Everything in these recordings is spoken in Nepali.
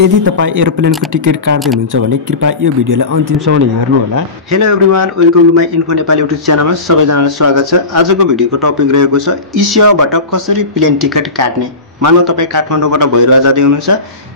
यदि तपाईं एरोप्लेनको टिकट काट्दै हुनुहुन्छ भने कृपया यो भिडियोलाई अन्तिमसम्म हेर्नु होला। Hello everyone, welcome to my info Nepali YouTube च्यानलमा सबैजनालाई स्वागत छ। आजको भिडियोको टपिक रहेको छ एसियाबाट कसरी प्लेन टिकट काट्ने। मानव तपाईँ काठमाडौँबाट भैरवा जाँदै हुनुहुन्छ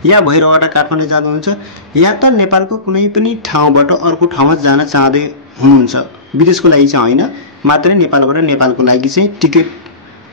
या भैरवाबाट काठमाडौँ जाँदै हुनुहुन्छ या त नेपालको कुनै पनि ठाउँबाट अर्को ठाउँमा जान चाहँदै हुनुहुन्छ, विदेशको लागि चाहिँ होइन, मात्रै नेपालबाट नेपालको लागि चाहिँ टिकट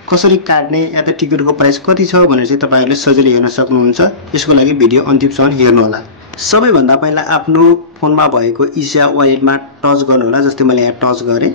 कसरी काट्ने या त टिकटको प्राइस कति छ भनेर चाहिँ तपाईहरुले सजिलै हेर्न सक्नुहुन्छ। यसको लागि भिडियो अन्तिमसम्म हेर्नु होला। सबैभन्दा पहिला आफ्नो फोनमा भएको एसिया वालेटमा टच गर्नु होला। जस्तै मैले यहाँ टच गरे।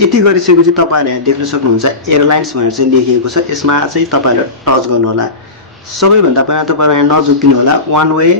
यति गरिसकेपछि तपाईहरुले यहाँ देख्न सक्नुहुन्छ एयरलाइन्स भनेर चाहिँ लेखिएको छ। यसमा चाहिँ तपाईहरुले टच गर्नु होला। सबैभन्दा पहिला तपाईहरु यहाँ नझुक्किनु होला। वन वे,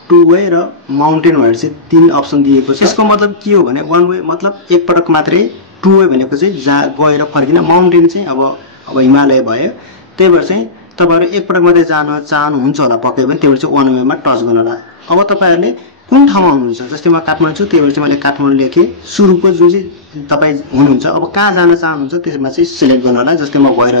टु वे र माउन्टेन भनेर चाहिँ तीन अप्सन दिएको छ। यसको मतलब के हो भने वन वे मतलब एक पटक मात्रै, टु वे भनेको चाहिँ जहाँ गएर फर्किन, माउन्टेन चाहिँ अब हिमालय भयो। त्यही भएर चाहिँ तपाईहरु एक पटक मात्रै जान चाहनुहुन्छ होला पक्कै पनि, त्यही भएर चाहिँ वन वेमा टच गर्नु होला। अब तपाईहरुले कुन ठाउँमा हुनुहुन्छ, जस्तै म काठमाडौँ छु, त्यही भएर चाहिँ मैले काठमाडौँ लेखे। सुरुको जुन चाहिँ तपाई हुनुहुन्छ, अब कहाँ जान चाहनुहुन्छ त्यसमा चाहिँ सिलेक्ट गर्नु होला। जस्तै म भैरवा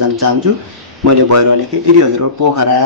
जान चाहन्छु, मैले भैरवा लेखे। यदि हजुरहरु पोखरा,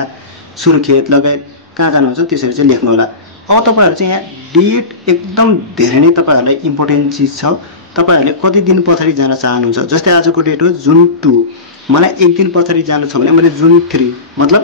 सुर्खेत लगायत कहाँ जानुहुन्छ त्यसरी चाहिँ लेख्नु होला। अब तपाईहरु चाहिँ यहाँ डेट एकदम धेरै नै तपाईहरुलाई इम्पोर्टेन्ट चीज छ। तपाईहरुले कति दिन पछाडी जान चाहनुहुन्छ। जस्तै आजको डेट हो जुन 2, मलाई एक दिन पछाडी जानु छ भने मैले जुन 3 मतलब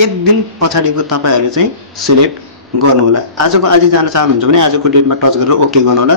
एक दिन पछाडीको तपाईहरुले चाहिँ सिलेक्ट गर्नु होला। आज जान चाहनुहुन्छ भने आजको डेटमा टच गरेर ओके गर्नु होला।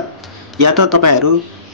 या त तपाईहरु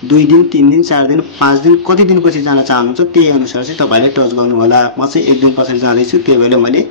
2 दिन, 3 दिन, 4 दिन, 5 दिन कति दिनपछि जान चाहनुहुन्छ त्यही अनुसार चाहिँ तपाईले टच गर्नु होला। म चाहिँ एक दिन पछाडी जाँदै छु, त्यही भएर मैले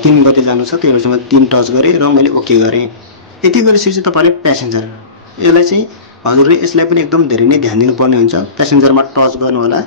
3 गते जानु छ, त्यही भएर चाहिँ म 3 टच गरे र मैले ओके गरे। यति गरिसकेपछि तपाईले प्यासेन्जर, यसलाई चाहिँ हजुरले यसलाई पनि एकदम धेरै नै ध्यान दिनुपर्ने हुन्छ। प्यासेन्जरमा टच गर्नु होला।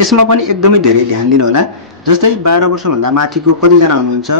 यसमा पनि एकदमै धेरै ध्यान दिनु होला। जस्तै 12 वर्षभन्दा माथिको कतिजना हुनुहुन्छ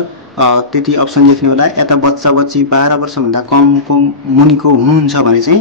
त्यति अप्सन लेख्नु होला। या त बच्चा बच्ची 12 वर्षभन्दा कमको मुनिको हुनुहुन्छ भने चाहिँ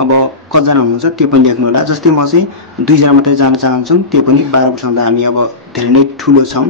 अब कतिजना हुनुहुन्छ त्यो पनि लेख्नु होला। जस्तै म चाहिँ 2 जना मात्रै जान चाहन्छु, त्यो पनि 12 वर्षभन्दा हामी अब धेरै नै ठुलो छौँ।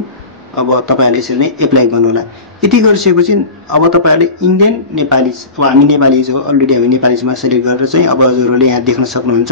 अब तपाईहरुले यसरी नै एप्लाई गर्नु होला। यति गरिसकेपछि अब तपाईहरुले इन्डियन नेपाली, अब हामी नेपाली छौँ अलरेडी, हामी नेपालीमा सिलेक्ट गरेर चाहिँ अब हजुरहरूले यहाँ देख्न सक्नुहुन्छ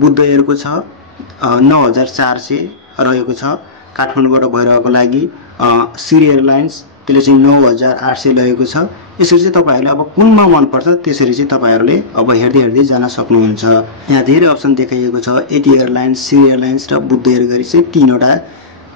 बुद्ध एयरको छ 9400 रहेको छ काठमाडौँबाट भैरवाको लागि। सिरी एयरलाइन्स त्यसले चाहिँ 9800 लगेको छ। यसरी चाहिँ तपाईहरुले अब कुनमा मन पर्छ त्यसरी चाहिँ तपाईहरुले अब हेर्दै जान सक्नुहुन्छ। यहाँ धेरै अप्सन देखाइएको छ। एटी एयरलाइन्स, सिरी एयरलाइन्स र बुद्ध एयर गरी चाहिँ 3वटा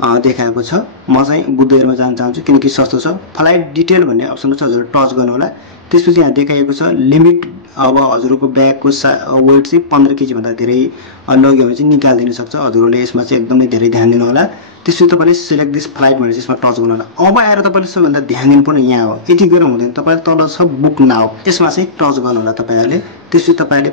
देखाएको छ। म चाहिँ बुद्ध एयरमा जान चाहन्छु किनकि सस्तो छ। फ्लाइट डिटेल भन्ने अप्सन छ, हजुर टच गर्नु होला। त्यसपछि यहाँ देखाइएको छ लिमिट, अब हजुरको ब्यागको वेट चाहिँ 15 केजी भन्दा धेरै लग्यो भने चाहिँ निकालिदिन सक्छ। हजुरहरूले यसमा चाहिँ एकदमै धेरै ध्यान दिनु होला। त्यसपछि तपाईले सिलेक्ट दिस फ्लाइट भनेर यसमा टच गर्नु होला। अब आएर तपाईले सबैभन्दा ध्यान दिनुपर्ने यहाँ हो, यति गरेर हुँदैन, तपाईले तल छ बुक नाउ, यसमा चाहिँ टच गर्नु होला तपाईहरुले। त्यसपछि तपाईले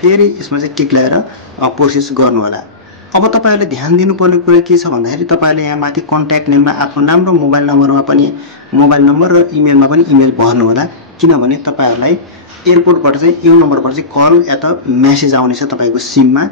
फेरि यसमा चाहिँ टिक लगाएर प्रोसेस गर्नु होला। अब तपाईहरुले ध्यान दिनुपर्ने कुरा के छ भन्दाखेरि तपाईहरुले यहाँ माथि कन्ट्याक्ट नेममा आफ्नो नाम र मोबाइल नम्बरमा पनि मोबाइल नम्बर र इमेलमा पनि इमेल भर्नु होला। किनभने तपाईहरुलाई एयरपोर्टबाट चाहिँ यो नम्बरबाट चाहिँ कल या त मेसेज आउने छ तपाईको सिममा।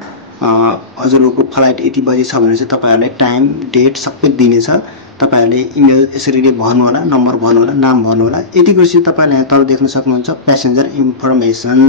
हजुरको फ्लाइट यति बजे छ भने चाहिँ तपाईहरुलाई टाइम, डेट सबै दिनेछ। तपाईहरुले इमेल यसरी भर्नु होला, नम्बर भर्नु होला, नाम भर्नु होला। यति गरेपछि तपाईहरुले यहाँ तल देख्न सक्नुहुन्छ प्यासेन्जर इन्फर्मेसन।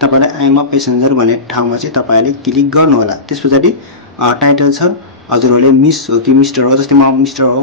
तपाईले आइ एम अ प्यासेन्जर भन्ने ठाउँमा चाहिँ तपाईहरुले क्लिक गर्नु होला। त्यसपछि टाइटल छ, हजुरहरूले मिस हो कि मिस्टर हो। जस्तै म मिस्टर हो,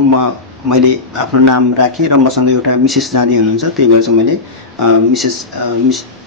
मैले आफ्नो नाम राखेँ र मसँग एउटा मिसेस जाँदै हुनुहुन्छ, त्यही भएर चाहिँ मैले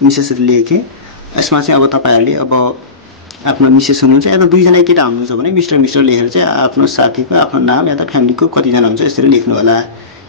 मिसेस लेखेँ। यसमा चाहिँ अब तपाईहरुले अब आफ्नो मिसेस हुनुहुन्छ या त 2 जना केटा हुनुहुन्छ भने मिस्टर लेखेर चाहिँ आफ्नो साथीको आफ्नो नाम या त फ्यामिलीको कतिजना हुन्छ यसरी लेख्नु होला।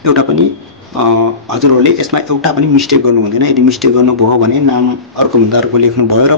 एउटा पनि हजुरहरूले यसमा एउटा पनि मिस्टेक गर्नु हुँदैन। यदि मिस्टेक गर्नुभयो भने नाम अर्कोभन्दा अर्को लेख्नु भयो र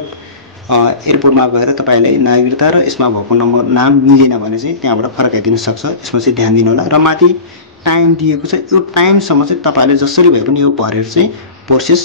एयरपोर्टमा गएर तपाईले नागरिकता र यसमा भएको नम्बर नाम मिलेन भने चाहिँ त्यहाँबाट फर्काइदिन सक्छ। यसमा चाहिँ ध्यान दिनु होला। र माथि टाइम दिएको छ, यो टाइमसम्म चाहिँ तपाईले जसरी भए पनि यो भरेर चाहिँ प्रोसेस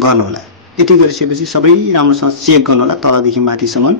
गर्नु होला। यति गरिसकेपछि सबै राम्रोसँग चेक गर्नु होला तलदेखि माथिसम्म,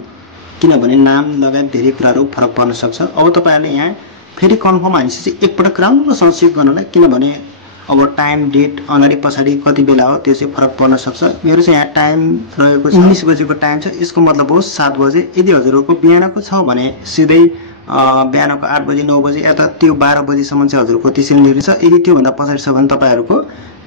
किनभने नाम लगायत धेरै कुराहरू फरक पर्न सक्छ। अब तपाईहरुले यहाँ फेरि कन्फर्म हानेपछि चाहिँ एकपटक राम्रोसँग चेक गर्नु होला, किनभने अब टाइम, डेट अगाडि पछाडि कति बेला हो त्यो चाहिँ फरक पर्न सक्छ। मेरो चाहिँ यहाँ टाइम रहेको छ 19 बजेको टाइम छ। यसको मतलब हो 7 बजे। यदि हजुरको बिहानको छ भने सिधै बिहानको 8 बजे, 9 बजे या त त्यो 12 बजेसम्म चाहिँ हजुरको त्यसरी लेख्नेछ। यदि त्योभन्दा पछाडि छ भने तपाईहरुको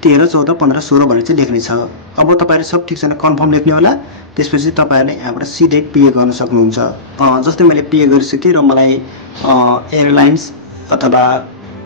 13, 14, 15, 16 भनेर चाहिँ लेख्ने छ। अब तपाईहरुले सब ठिक छैन कन्फर्म लेख्ने होला। त्यसपछि तपाईहरुले यहाँबाट सिधै पे गर्न सक्नुहुन्छ। जस्तै मैले पे गरिसकेँ र मलाई एयरलाइन्स अथवा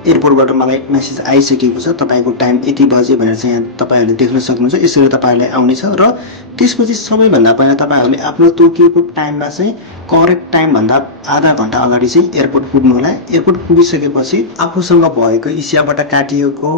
एयरपोर्टबाट मलाई मेसेज आइसकेको छ तपाईको टाइम यति बजे भनेर चाहिँ यहाँ तपाईहरुले देख्न सक्नुहुन्छ। यसरी तपाईहरुले आउनेछ र त्यसपछि सबैभन्दा पहिला तपाईहरुले आफ्नो तोकिएको टाइममा चाहिँ करेक्ट टाइम भन्दा आधा घण्टा अगाडि चाहिँ एयरपोर्ट पुग्नु होला। एयरपोर्ट पुगिसकेपछि आफूसँग भएको एसियाबाट काटिएको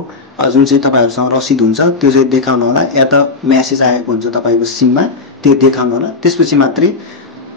जुन चाहिँ तपाईहरुसँग रसिद हुन्छ त्यो चाहिँ देखाउनु होला, या त मेसेज आएको हुन्छ तपाईको सिममा त्यो देखाउनु होला। त्यसपछि मात्रै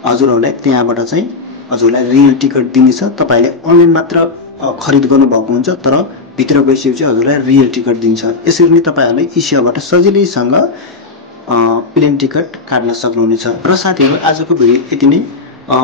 हजुरहरुलाई त्यहाँबाट चाहिँ हजुरलाई रियल टिकट दिनेछ। तपाईले अनलाइन मात्र खरिद गर्नु भएको हुन्छ तर भित्र गएपछि हजुरलाई रियल टिकट दिन्छ। यसरी नै तपाईहरुले एसियाबाट सजिलैसँग प्लेन टिकट काट्न सक्नुहुनेछ। र साथीहरु आजको भिडियो यति नै।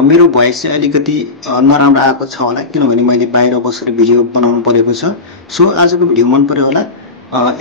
मेरो भोइस चाहिँ अलिकति नराम्रो आएको छ होला किनभने मैले बाहिर बसेर भिडियो बनाउनु परेको छ। सो आजको भिडियो मन पर्यो होला।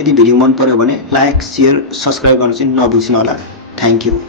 यदि भिडियो मन पर्यो भने लाइक, शेयर, सब्स्क्राइब गर्न चाहिँ नबिर्सनु होला। Thank you.